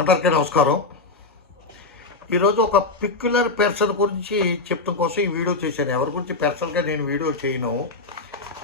అందరికీ నమస్కారం. ఈరోజు ఒక పిక్యులర్ పర్సన్ గురించి చెప్పడం కోసం ఈ వీడియో చేశాను. ఎవరి గురించి పర్సనల్గా నేను వీడియో చేయను.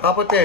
కాకపోతే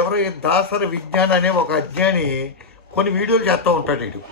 ఎవరు దాసరి విజ్ఞాన్ అనే ఒక అజ్ఞాని కొన్ని వీడియోలు చేస్తూ ఉంటాడు.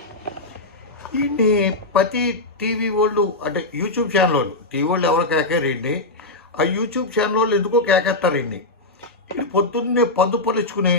వీడిని ప్రతి టీవీ వాళ్ళు అంటే యూట్యూబ్ ఛానల్ వాళ్ళు, టీవీ వాళ్ళు ఎవరు కేకేరండి, ఆ యూట్యూబ్ ఛానల్ వాళ్ళు ఎందుకో కేకేస్తారండి. ఇది పొద్దున్నే పద్దు పొలుచుకుని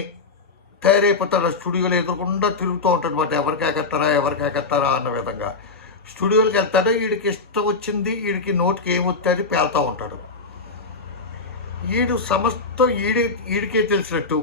తయారైపోతాడు. స్టూడియోలో ఎదురకుండా తిరుగుతూ ఉంటాడు మాట. ఎవరికి ఎక్కేస్తారా అన్న విధంగా స్టూడియోకి వెళ్తాడు. వీడికి ఇష్టం వచ్చింది, వీడికి నోటికి ఏమొస్తుంది పేలుతూ ఉంటాడు. వీడు సమస్తం వీడికే తెలిసినట్టు,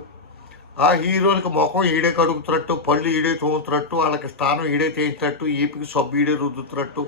ఆ హీరోలకి ముఖం ఈడే కడుగుతున్నట్టు, పళ్ళు ఈడే తోముతున్నట్టు, వాళ్ళకి స్థానం ఈడే చేయించినట్టు, ఈపికి సబ్బు ఈడే రుద్దుతున్నట్టు,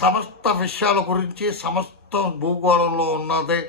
సమస్త విషయాల గురించి, సమస్తం భూగోళంలో ఉన్నది,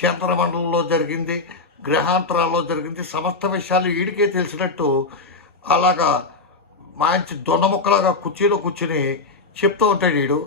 చంద్రమండలంలో జరిగింది, గ్రహాంతరాల్లో జరిగింది, సమస్త విషయాలు వీడికే తెలిసినట్టు అలాగా మంచి దొండముక్కలాగా కుర్చీలో కూర్చుని చెప్తూ ఉంటాడు.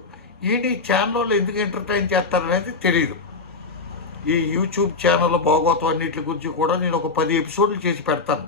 వీడి ఛానల్లో ఎందుకు ఎంటర్టైన్ చేస్తారనేది తెలియదు. ఈ యూట్యూబ్ ఛానల్ భాగవతం అన్నిటి గురించి కూడా నేను ఒక 10 ఎపిసోడ్లు చేసి పెడతాను.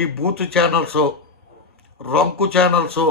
ఈ బూత్ ఛానల్స్, రంకు ఛానల్స్,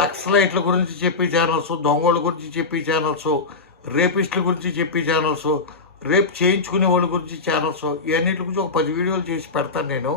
నక్సలైట్ల గురించి చెప్పే ఛానల్స్, దొంగోళ్ళ గురించి చెప్పే ఛానల్స్, రేపిస్టుల గురించి చెప్పే ఛానల్స్, రేపు చేయించుకునే వాళ్ళ గురించి ఛానల్స్, ఇవన్నిటి గురించి ఒక 10 వీడియోలు చేసి పెడతాను నేను.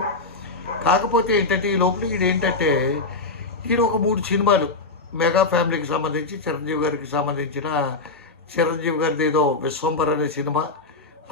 కాకపోతే ఏంటంటే ఈ లోపల ఏంటంటే ఈడు ఒక 3 సినిమాలు మెగా ఫ్యామిలీకి సంబంధించి చిరంజీవి గారికి సంబంధించిన, చిరంజీవి గారిది ఏదో విశ్వంబర్ అనే సినిమా,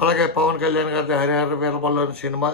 అలాగే పవన్ కళ్యాణ్ గారిది హరిహర వీరమల్లు అనే సినిమా,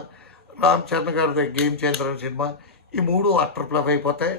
రామ్ చరణ్ గారిది గేమ్ చేంజర్ అనే సినిమా, ఈ 3 అట్టర్ ఫ్లాప్ అయిపోతాయి.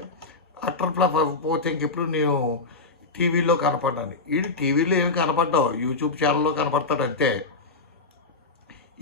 అట్టర్ ఫ్లాప్ అయిపోతే ఇంకెప్పుడు నేను టీవీలో కనపడ్డాను. వీడు టీవీలో ఏమి కనపడ్డావు, యూట్యూబ్ ఛానల్లో కనపడతాడు అంతే.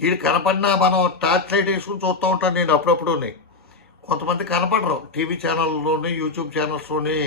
వీడు కనపడినా మనం టార్చ్ లైట్ వేసుకుని చూస్తూ ఉంటాను నేను అప్పుడప్పుడు. కొంతమంది కనపడరు టీవీ ఛానల్లోని, యూట్యూబ్ ఛానల్స్లోని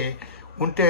ఉంటే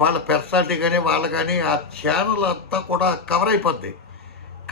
వాళ్ళ పర్సనాలిటీ కానీ వాళ్ళు కానీ ఆ ఛానల్ అంతా కూడా కవర్ అయిపోద్ది.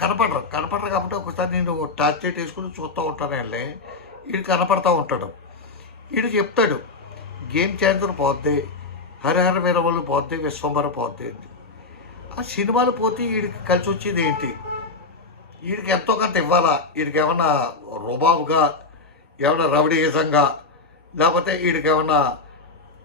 కనపడరు కాబట్టి ఒకసారి నేను టార్చ్ లైట్ వేసుకుని చూస్తూ ఉంటాను. వెళ్ళి వీడు కనపడతా ఉంటాడు. వీడు చెప్తాడు గేమ్ చేంజర్ పోద్ది, హరిహర వీరమల్లు పోద్ది, విశ్వంబర పోద్ది. ఆ సినిమాలు పోతే వీడికి కలిసి వచ్చేది ఏంటి? వీడికి ఎంతో కొంత ఇవ్వాలా? వీడికి ఏమన్నా రుబాబుగా, ఏమన్నా రవిడీసంగా, లేకపోతే వీడికి ఏమన్నా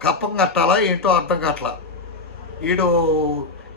కప్పం కట్టాలా ఏంటో అర్థం కావట్లా.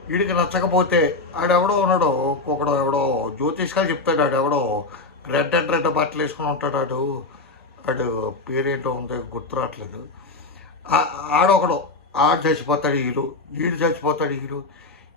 వీడికి నచ్చకపోతే ఆడెవడో ఉన్నాడో, ఒక్కొక్కడో ఎవడో జ్యోతిష్కాలు చెప్తాడు. ఆడెవడో రెడ్ బట్టలు వేసుకుని ఉంటాడు. ఆడు పేరేంటో ఉంది గుర్తు రావట్లేదు. ఆడొకడో ఆడు చచ్చిపోతాడు, వీడు చచ్చిపోతాడు.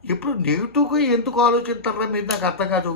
ఇప్పుడు నెగిటివ్గా ఎందుకు ఆలోచిస్తారా మీరు? నాకు అర్థం కాదు.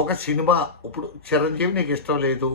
ఒక సినిమా ఇప్పుడు చిరంజీవి నీకు ఇష్టం లేదు,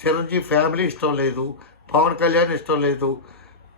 చిరంజీవి ఫ్యామిలీ ఇష్టం లేదు, పవన్ కళ్యాణ్ ఇష్టం లేదు,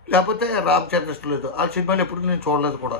లేకపోతే రామ్ చరణ్ ఇష్టం లేదు. ఆ సినిమాలు ఎప్పుడు నేను చూడలేదు కూడా.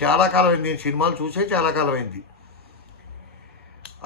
చాలా కాలం అయింది నేను సినిమాలు చూసే, చాలా కాలం అయింది.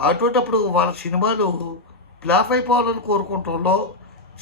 అటువంటిప్పుడు వాళ్ళ సినిమాలు ఫ్లాప్ అయిపోవాలని కోరుకుంటంలో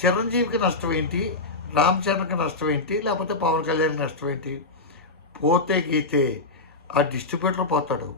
చిరంజీవికి నష్టం ఏంటి, రామ్ చరణ్కి నష్టం ఏంటి, లేకపోతే పవన్ కళ్యాణ్కి నష్టం ఏంటి? పోతే గీతే ఆ డిస్ట్రిబ్యూటర్ పోతాడు,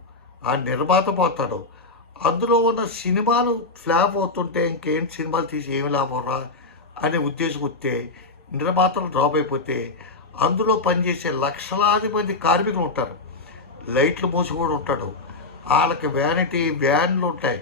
ఆ నిర్మాత పోతాడు. అందులో ఉన్న సినిమాలు ఫ్లాప్ అవుతుంటే ఇంకేం సినిమాలు తీసి ఏమి లాభం రా అనే ఉద్దేశం వస్తే, నిర్మాతలు డ్రాప్ అయిపోతే అందులో పనిచేసే లక్షలాది మంది కార్మికులు ఉంటారు. లైట్లు మోసి కూడా ఉంటాడు. వాళ్ళకి వ్యాన్లు ఉంటాయి,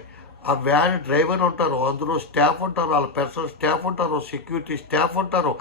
ఆ వ్యాన్ డ్రైవర్ ఉంటారు, అందులో స్టాఫ్ ఉంటారు, వాళ్ళ పర్సనల్ స్టాఫ్ ఉంటారు, సెక్యూరిటీ స్టాఫ్ ఉంటారు,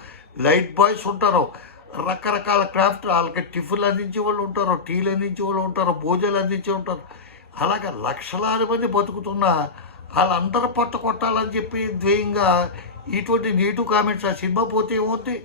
లైట్ బాయ్స్ ఉంటారు, రకరకాల క్రాఫ్ట్, వాళ్ళకి టిఫిన్లు అందించే వాళ్ళు ఉంటారు, టీలు అందించే వాళ్ళు ఉంటారు, భోజనాలు అందించే ఉంటారు. అలాగే లక్షలాది మంది బతుకుతున్నా వాళ్ళందరూ పట్ట కొట్టాలని చెప్పి ధ్యేయంగా ఇటువంటి నెగిటివ్ కామెంట్స్. ఆ సినిమా పోతే ఏమవుతుంది?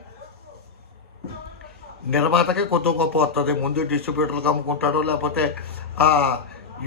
నిర్మాతకే కొద్ది గొప్ప వస్తుంది. ముందు డిస్ట్రిబ్యూటర్లకు అమ్ముకుంటాడో, లేకపోతే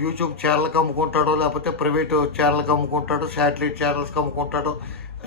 యూట్యూబ్ ఛానల్కి అమ్ముకుంటాడో, లేకపోతే ప్రైవేటు ఛానల్కి అమ్ముకుంటాడో, శాటిలైట్ ఛానల్స్కి అమ్ముకుంటాడో,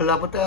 లేకపోతే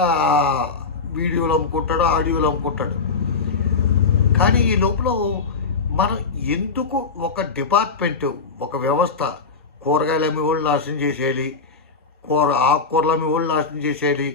వీడియోలు అమ్ముకుంటాడో, ఆడియోలు అమ్ముకుంటాడు. కానీ ఈ లోపల మనం ఎందుకు ఒక డిపార్ట్మెంటు, ఒక వ్యవస్థ, కూరగాయలు అమ్మే వాళ్ళు నాశనం చేసేయాలి, ఆకుకూరలు అమ్మే వాళ్ళు నాశనం చేసేయాలి,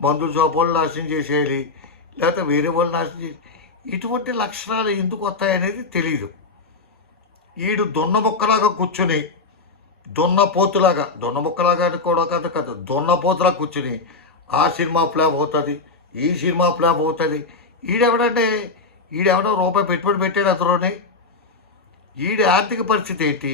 మందుల షాపు వాళ్ళు నాశనం చేసేయాలి, లేకపోతే వేరే వాళ్ళు నాశనం చేసి, ఇటువంటి లక్షణాలు ఎందుకు వస్తాయనేది తెలియదు. వీడు దున్నముక్కలాగా కూర్చుని, దున్నముక్కలాగా కూడా కాదు, దున్నపోతులాగా కూర్చుని ఆ సినిమా ఫ్లాప్ అవుతుంది, ఈ సినిమా ఫ్లాప్ అవుతుంది. ఈడెవడో రూపాయి పెట్టుబడి పెట్టాడు అందులోనే. ఈడి ఆర్థిక పరిస్థితి ఏంటి,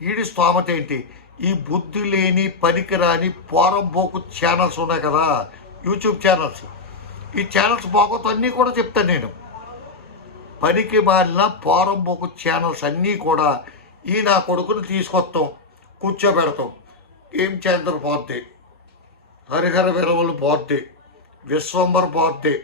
ఈడి స్తోమత ఏంటి? ఈ బుద్ధి లేని పనికిరాని పోరంబోకు ఛానల్స్ ఉన్నాయి కదా, యూట్యూబ్ ఛానల్స్. ఈ ఛానల్స్ బాగోతో అన్నీ కూడా చెప్తాను నేను. పనికి మాలిన పోరంబోకు ఛానల్స్ అన్నీ కూడా ఈ నా కొడుకుని తీసుకొస్తాం, కూర్చోబెడతాం. ఏం చంద్ర పోద్ది, హరిహర వీరవులు పోద్ది, విశ్వంబర్ పోద్ది.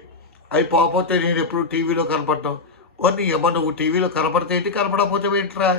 అవి పోతే నేను ఎప్పుడు టీవీలో కనపడతాం. నీ ఏమో నువ్వు టీవీలో కనపడితే ఏంటి, కనపడకపోతే ఏంట్రా?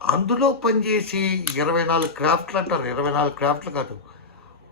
అందులో పనిచేసి 24 క్రాఫ్ట్లు అంటారు. 24 క్రాఫ్ట్లు కాదు,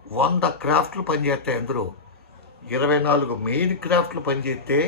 100 క్రాఫ్ట్లు పనిచేస్తాయి. అందులో 24 మెయిన్ క్రాఫ్ట్లు పనిచేస్తే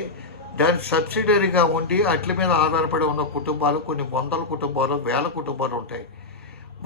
దాని సబ్సిడరీగా ఉండి అట్ల మీద ఆధారపడి ఉన్న కుటుంబాలు కొన్ని వందల కుటుంబాలు, వేల కుటుంబాలు ఉంటాయి.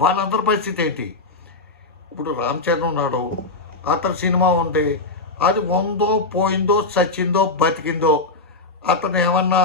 వాళ్ళందరి పరిస్థితి ఏంటి? ఇప్పుడు రామచంద్ర ఉన్నాడు, అతని సినిమా ఉంది, అది ఉందో పోయిందో చచ్చిందో బతికిందో, అతను ఏమన్నా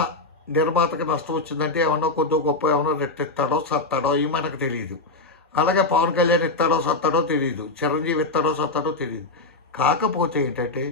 నిర్మాతకి నష్టం వచ్చిందంటే ఏమన్నా కొద్దిగా గొప్ప ఏమన్నా రెట్టిస్తాడో సత్తాడో ఇవి మనకు తెలియదు. అలాగే పవన్ కళ్యాణ్ ఇస్తాడో సత్తాడో తెలియదు, చిరంజీవి ఇస్తాడో సత్తాడో తెలియదు. కాకపోతే ఏంటంటే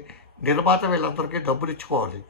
నిర్మాత వీళ్ళందరికీ డబ్బులు ఇచ్చుకోవాలి,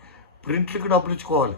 ప్రింట్లకి డబ్బులు ఇచ్చుకోవాలి.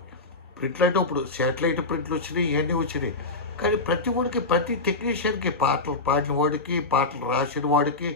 ప్రింట్లు అంటే ఇప్పుడు శాటిలైట్ ప్రింట్లు వచ్చినాయి, ఇవన్నీ వచ్చినాయి. కానీ ప్రతి వాడికి, ప్రతి టెక్నీషియన్కి, పాటలు పాడిన వాడికి, పాటలు రాసిన వాడికి,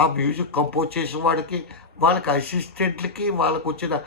ఆ మ్యూజిక్ కంపోజ్ చేసిన వాడికి, వాళ్ళకి అసిస్టెంట్లకి, వాళ్ళకి వచ్చిన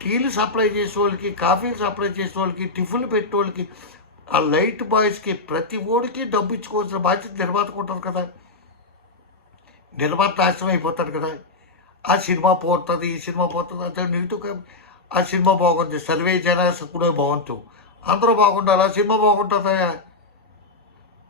టీలు సప్లై చేసే వాళ్ళకి, కాఫీలు సప్లై చేసే వాళ్ళకి, టిఫిన్లు పెట్టే వాళ్ళకి, ఆ లైట్ బాయ్స్కి, ప్రతి ఓడికి డబ్బు ఇచ్చుకోవాల్సిన బాధ్యత నిర్మాతకు ఉంటుంది కదా. నిర్మాత నాశనం అయిపోతాడు కదా. ఆ సినిమా పోతుంది, ఈ సినిమా పోతుంది, అతను నీటుగా ఆ సినిమా బాగుంది, సర్వే జన కూడా బాగుంటు, అందరూ బాగుండాలి, ఆ సినిమా బాగుంటుందా?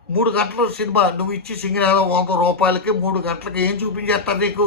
3 గంటల సినిమా నువ్వు ఇచ్చి సింగనాల 100 రూపాయలకి 3 గంటలకి ఏం చూపించేస్తారు నీకు?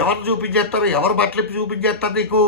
ఎవరు చూపించేస్తారు? ఎవరు బట్టలు చూపించేస్తారు నీకు?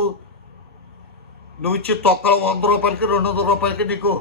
నువ్వు ఇచ్చి తొక్కలు 100 రూపాయలకి 200 రూపాయలకి నీకు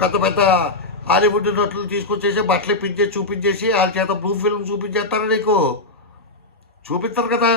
పెద్ద పెద్ద హాలీవుడ్ నటులు తీసుకొచ్చేసి బట్టలు ఇప్పించేసి చూపించేసి వాళ్ళ చేత బ్లూ ఫిల్మ్ చూపించేస్తారా నీకు? చూపిస్తారు కదా.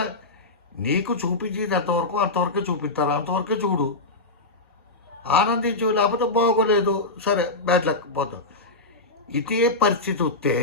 నీకు చూపించేది ఎంతవరకు అంతవరకే చూపిస్తారు, అంతవరకే చూడు, ఆనందించు. లేకపోతే బాగోలేదు, సరే బ్యాడ్ లక్ పోతాం. ఇదే పరిస్థితి వస్తే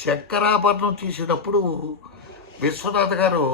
శంకరాభరణం తీసినప్పుడు విశ్వనాథ్ గారు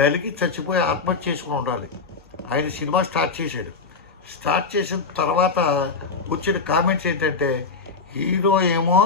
నలిగి చచ్చిపోయి ఆత్మహత్య చేసుకుని ఉండాలి. ఆయన సినిమా స్టార్ట్ చేశాడు. స్టార్ట్ చేసిన తర్వాత వచ్చిన కామెంట్స్ ఏంటంటే, హీరో ఏమో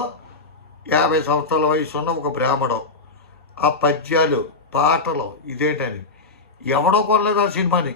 50 సంవత్సరాల వయసు ఉన్న ఒక బ్రాహ్మణం, ఆ పద్యాలు పాటలు ఇదేంటని. ఎవడో కొనలేదు ఆ సినిమాని.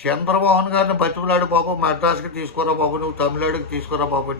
చంద్రమోహన్ గారిని బతిమలాడు, బాబు మద్రాసుకి తీసుకురా బాబు, నువ్వు తమిళనాడుకి తీసుకురా బాబు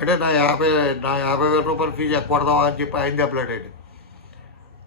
అంటే నా 50,000 రూపాయల ఫీజు ఎక్కడదావా అని చెప్పి ఆయన దెబ్బలాడాడు.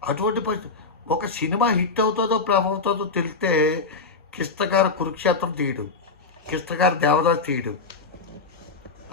అటువంటి పరిస్థితి. ఒక సినిమా హిట్ అవుతుందో ఫ్లాప్ అవుతుందో తెలిస్తే కిష్టగారు కురుక్షేత్రం తీయడు, కిష్టగారు దేవదాస్ తీయడు.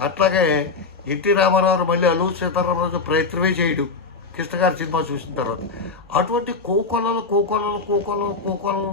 అట్లాగే ఎన్టీ రామారావు మళ్ళీ అల్లు సీతారామరాజు ప్రయత్నమే చేయడు కిష్టగారి సినిమా చూసిన తర్వాత. అటువంటి కోకొలలో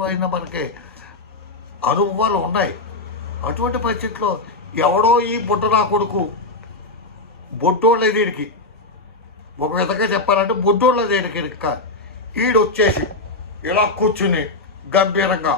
అయినా మనకి అనుభవాలు ఉన్నాయి. అటువంటి పరిస్థితిలో ఎవడో ఈ బుట్ట నా కొడుకు, బొడ్డోళ్ళ దీనికి ఒక విధంగా చెప్పాలంటే బొడ్డోళ్ళ దీనికి ఈడు వచ్చేసి ఇలా కూర్చుని గంభీరంగా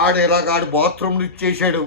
ఆడు బాత్రూమ్లు ఇచ్చేసాడు,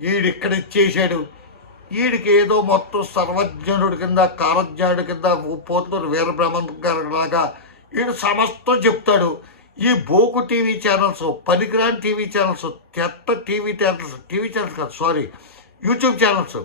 ఈడిక్కడ ఇచ్చేసాడు. వీడికి ఏదో మొత్తం సర్వజ్ఞనుడి కింద, కాలజ్ఞానుడి కింద, పోతున్న వీరబ్రహ్మణ్ గారి లాగా వీడు సమస్తం చెప్తాడు. ఈ బోకు టీవీ ఛానల్స్, పనికిరాని టీవీ ఛానల్స్, చెత్త టీవీ ఛానల్స్ కాదు, సారీ, యూట్యూబ్ ఛానల్స్,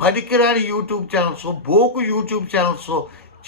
పనికిరాని యూట్యూబ్ ఛానల్స్, బోకు యూట్యూబ్ ఛానల్స్,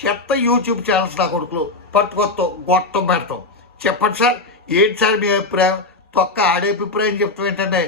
చెత్త యూట్యూబ్ ఛానల్స్ నా కొడుకులు పట్టుకొస్తాం, గొట్టం పెడతాం. చెప్పండి సార్, ఏంటి సార్ మీ అభిప్రాయం? తొక్క ఆడే అభిప్రాయం చెప్తాం ఏంటంటే,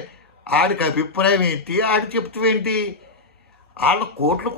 ఆడికి అభిప్రాయం ఏంటి, ఆడి చెప్తావేంటి? వాళ్ళు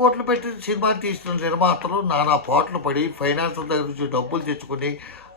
కోట్లు పెట్టి సినిమా తీసిన నిర్మాతలు నానా పాటలు పడి ఫైనాన్షియల్ దగ్గర నుంచి డబ్బులు తెచ్చుకొని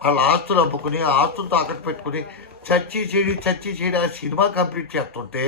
వాళ్ళ ఆస్తులు అమ్ముకుని, ఆస్తులు తాకట్టు పెట్టుకుని చచ్చి చెడి ఆ సినిమా కంప్లీట్ చేస్తుంటే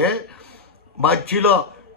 మధ్యలో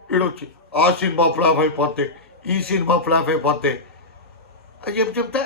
వీడొచ్చి ఆ సినిమా ఫ్లాప్ అయిపోతే, ఈ సినిమా ఫ్లాప్ అయిపోతే అని చెప్తే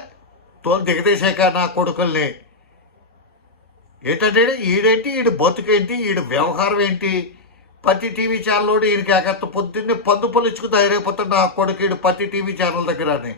తోలు దిగదేశాక నా కొడుకుల్ని ఏంటంటే ఈడేంటి, ఈడు బతుకేంటి, ఈడు వ్యవహారం ఏంటి? ప్రతి టీవీ ఛానల్ ఈయనకి ఎగత్త పొద్దున్నే పందు పొలుచుకు తయారైపోతాడు నా కొడుకు ఈడు ప్రతి టీవీ ఛానల్ దగ్గర అని.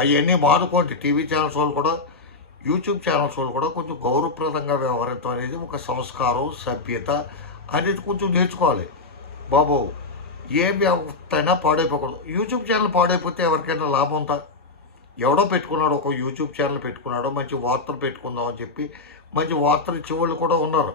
అవన్నీ మానుకోండి. టీవీ ఛానల్స్ వాళ్ళు కూడా, యూట్యూబ్ ఛానల్స్ వాళ్ళు కూడా కొంచెం గౌరవప్రదంగా వ్యవహరించడం అనేది ఒక సంస్కారం, సభ్యత అనేది కొంచెం నేర్చుకోవాలి బాబు. ఏ వ్యవస్థ అయినా పాడైపోకూడదు. యూట్యూబ్ ఛానల్ పాడైపోతే ఎవరికైనా లాభం ఉందా? ఎవడో పెట్టుకున్నాడు, ఒక యూట్యూబ్ ఛానల్ పెట్టుకున్నాడు, మంచి వార్తలు పెట్టుకుందాం అని చెప్పి మంచి వార్తలు ఇచ్చేవాళ్ళు కూడా ఉన్నారు.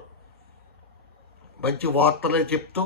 మంచి వార్తలే చెప్తూ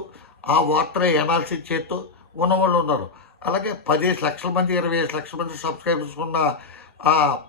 ఆ వార్తలే ఎనాలిసిస్ చేస్తూ ఉన్నవాళ్ళు ఉన్నారు. అలాగే 15 లక్షల మంది 25 లక్షల మంది సబ్స్క్రైబర్స్ ఉన్న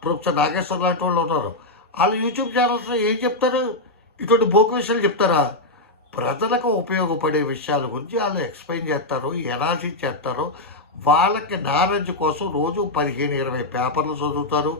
ప్రొఫెసర్ నాగేశ్వర్ లాంటి వాళ్ళు ఉన్నారు. వాళ్ళు యూట్యూబ్ ఛానల్స్లో ఏం చెప్తారు? ఇటువంటి బోకు విషయాలు చెప్తారా? ప్రజలకు ఉపయోగపడే విషయాల గురించి వాళ్ళు ఎక్స్ప్లెయిన్ చేస్తారు, ఎనాలిసిస్ చేస్తారు. వాళ్ళకి నాలెడ్జ్ కోసం రోజు 15-20 పేపర్లు చదువుతారు.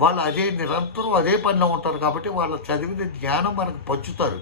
వాళ్ళు అదే నిరంతరం అదే పనిలో ఉంటారు కాబట్టి వాళ్ళ చదివిన జ్ఞానం మనకు పంచుతారు.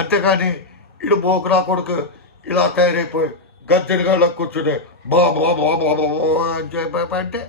అంతేగాని ఇడు బోకురా కొడుకు ఇలా తయారైపోయి గద్దెలుగా కూర్చుని బా బా బా బా బా అని చెప్పి అంటే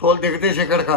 తోలు దిగతేసి ఎక్కడిక.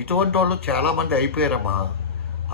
ఇటువంటి వాళ్ళు చాలామంది అయిపోయారమ్మా.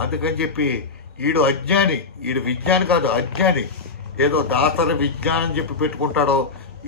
అందుకని చెప్పి ఈడు అజ్ఞాని, ఈడు విజ్ఞాని కాదు అజ్ఞాని. ఏదో దాసరి విజ్ఞానం చెప్పి పెట్టుకుంటాడో,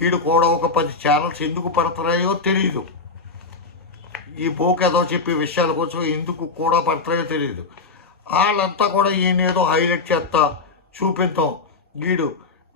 ఈడు కూడా ఒక 10 ఛానల్స్ ఎందుకు పడుతున్నాయో తెలియదు. ఈ బోకేదో చెప్పే విషయాల కోసం ఎందుకు కూడా పడతాయో తెలియదు. వాళ్ళంతా కూడా ఈయన ఏదో హైలైట్ చేస్తా చూపిస్తాం. వీడు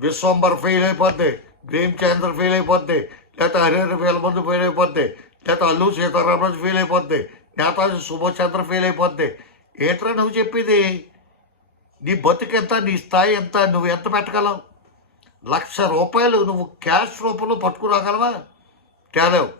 విశ్వంబర్ ఫెయిల్ అయిపోద్ది, గ్రేమ్ చంద్ర ఫెయిల్ అయిపోద్ది, లేకపోతే హరిహర వేలమంది ఫెయిల్ అయిపోద్ది, లేకపోతే అల్లు సీతారామరాజు ఫెయిల్ అయిపోద్ది, నేతాజీ సుభాష్ చంద్ర ఫెయిల్ అయిపోద్ది. ఏంట్రా నువ్వు చెప్పేది? నీ బతుకెంత, నీ స్థాయి ఎంత, నువ్వు ఎంత పెట్టగలవు? ₹1,00,000 నువ్వు క్యాష్ రూపంలో పట్టుకురాగలవా? తేలేవు.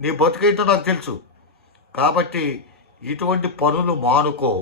నీ బతుకైతే నాకు తెలుసు. కాబట్టి ఇటువంటి పనులు మానుకో.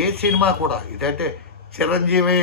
ఏ సినిమా కూడా ఇదంటే చిరంజీవి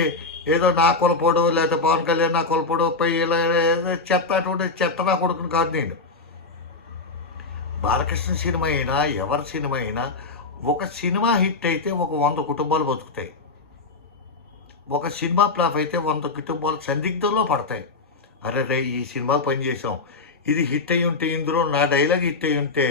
ఏదో నా కొలపోడు, లేకపోతే పవన్ కళ్యాణ్ నా కొలపోడు, ఇలా చెత్త అటువంటి చెత్త నా కొడుకుని కాదు నేను. బాలకృష్ణ సినిమా అయినా ఎవరి సినిమా అయినా ఒక సినిమా హిట్ అయితే ఒక 100 కుటుంబాలు బతుకుతాయి. ఒక సినిమా ఫ్లాప్ అయితే 100 కుటుంబాలు సందిగ్ధంలో పడతాయి. అరే రే ఈ సినిమా పనిచేసాం, ఇది హిట్ అయ్యి ఉంటే, ఇందులో నా డైలాగ్ హిట్ అయ్యి ఉంటే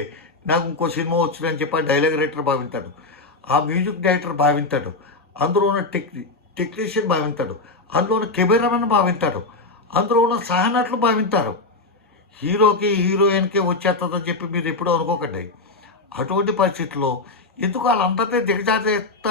నాకు ఇంకో సినిమా వచ్చిందని చెప్పి ఆ డైలాగ్ రైటర్ భావింతాడు, ఆ మ్యూజిక్ డైరెక్టర్ భావింతాడు, అందులో ఉన్న టెక్నీషియన్ భావింతాడు, అందులో ఉన్న కెమెరామెన్ భావింతాడు, అందులో ఉన్న సహనటులు భావింతారు. హీరోకి హీరోయిన్కి వచ్చేస్తుందని చెప్పి మీరు ఎప్పుడూ అనుకోకండి. అటువంటి పరిస్థితుల్లో ఎందుకు వాళ్ళందరినీ దిగజాత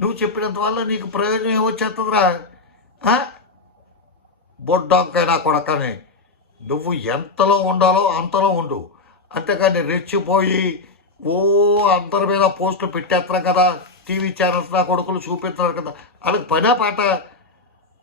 నువ్వు చెప్పినంత వల్ల నీకు ప్రయోజనం ఏమొచ్చేస్తుందిరా? బొడ్డాకైనా కొడకని నువ్వు ఎంతలో ఉండాలో అంతలో ఉండు. అంతేకాని రెచ్చిపోయి అందరి మీద పోస్టులు పెట్టేస్తారు కదా, టీవీ ఛానల్స్ నా కొడుకులు చూపిస్తున్నారు కదా, వాళ్ళకి పనే పాట.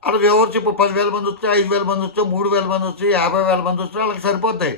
వాళ్ళకి ఎవరు చెప్పు 10,000 మంది వస్తే, 5,000 మంది వస్తే, 3,000 మంది వస్తే, 50,000 మంది వస్తే వాళ్ళకి సరిపోతాయి.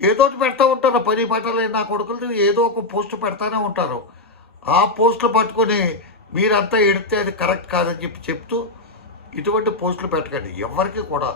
ఏదో ఒకటి పెడతా ఉంటారు. పని పాటలు నా కొడుకులు ఏదో ఒక పోస్టు పెడతానే ఉంటారు. ఆ పోస్టులు పట్టుకొని మీరంతా ఎడితే అది కరెక్ట్ కాదని చెప్తూ ఇటువంటి పోస్టులు పెట్టకండి. ఎవరికి కూడా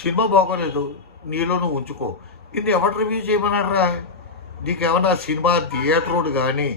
సినిమా బాగోలేదు నీలో నువ్వు ఉంచుకో. నిన్ను ఎవరు రివ్యూ చేయమన్నారా? నీకేమన్నా సినిమా థియేటరోడు కానీ,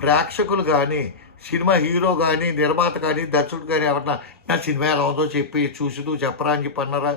ప్రేక్షకులు కానీ, సినిమా హీరో కానీ, నిర్మాత కానీ, దర్శకుడు కానీ ఎవరన్నా నా సినిమా ఎలా ఉందో చెప్పి చూసి నువ్వు చెప్పరా అని చెప్పి అన్నారా?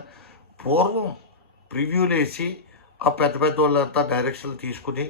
పూర్వం ప్రివ్యూలు వేసి ఆ పెద్ద పెద్ద వాళ్ళంతా డైరెక్షన్లు తీసుకుని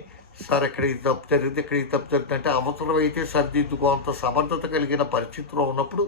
సార్ ఇక్కడ ఇది తప్పు జరిగింది, ఇక్కడ ఇది తప్పు జరిగింది అంటే అవసరమైతే సర్దిద్దుకో అంత సమర్థత కలిగిన పరిస్థితిలో ఉన్నప్పుడు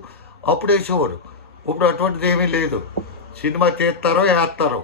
అప్పుడు వేసేవారు. ఇప్పుడు అటువంటిది ఏమీ లేదు. సినిమా తీస్తారో వేస్తారో,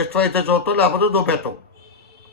ఇష్టమైతే చూస్తాం లేకపోతే దూపేస్తాం,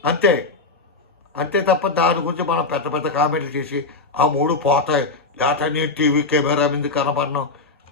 అంతే. అంతే తప్ప దాని గురించి మనం పెద్ద పెద్ద కామెంట్లు చేసి ఆ 3 పోతాయి లేకపోతే నేను టీవీ కెమెరా మీద కనపడను.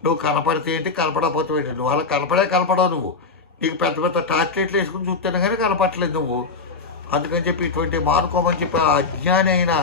నువ్వు కనపడితే ఏంటి, కనపడకపోతే ఏంటి? నువ్వు అలా కనపడవు. నువ్వు నీకు పెద్ద పెద్ద టార్చ్ లైట్లు వేసుకుని చూస్తేనే కానీ కనపడలేదు నువ్వు. అందుకని చెప్పి ఇటువంటి మానుకోమని చెప్పి ఆ అజ్ఞాని అయిన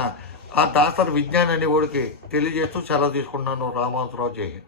ఆ దాసరి విజ్ఞాని అనే వాడికి తెలియజేస్తూ సెలవు తీసుకుంటున్నాను. రామాంతరావు జై హింద్.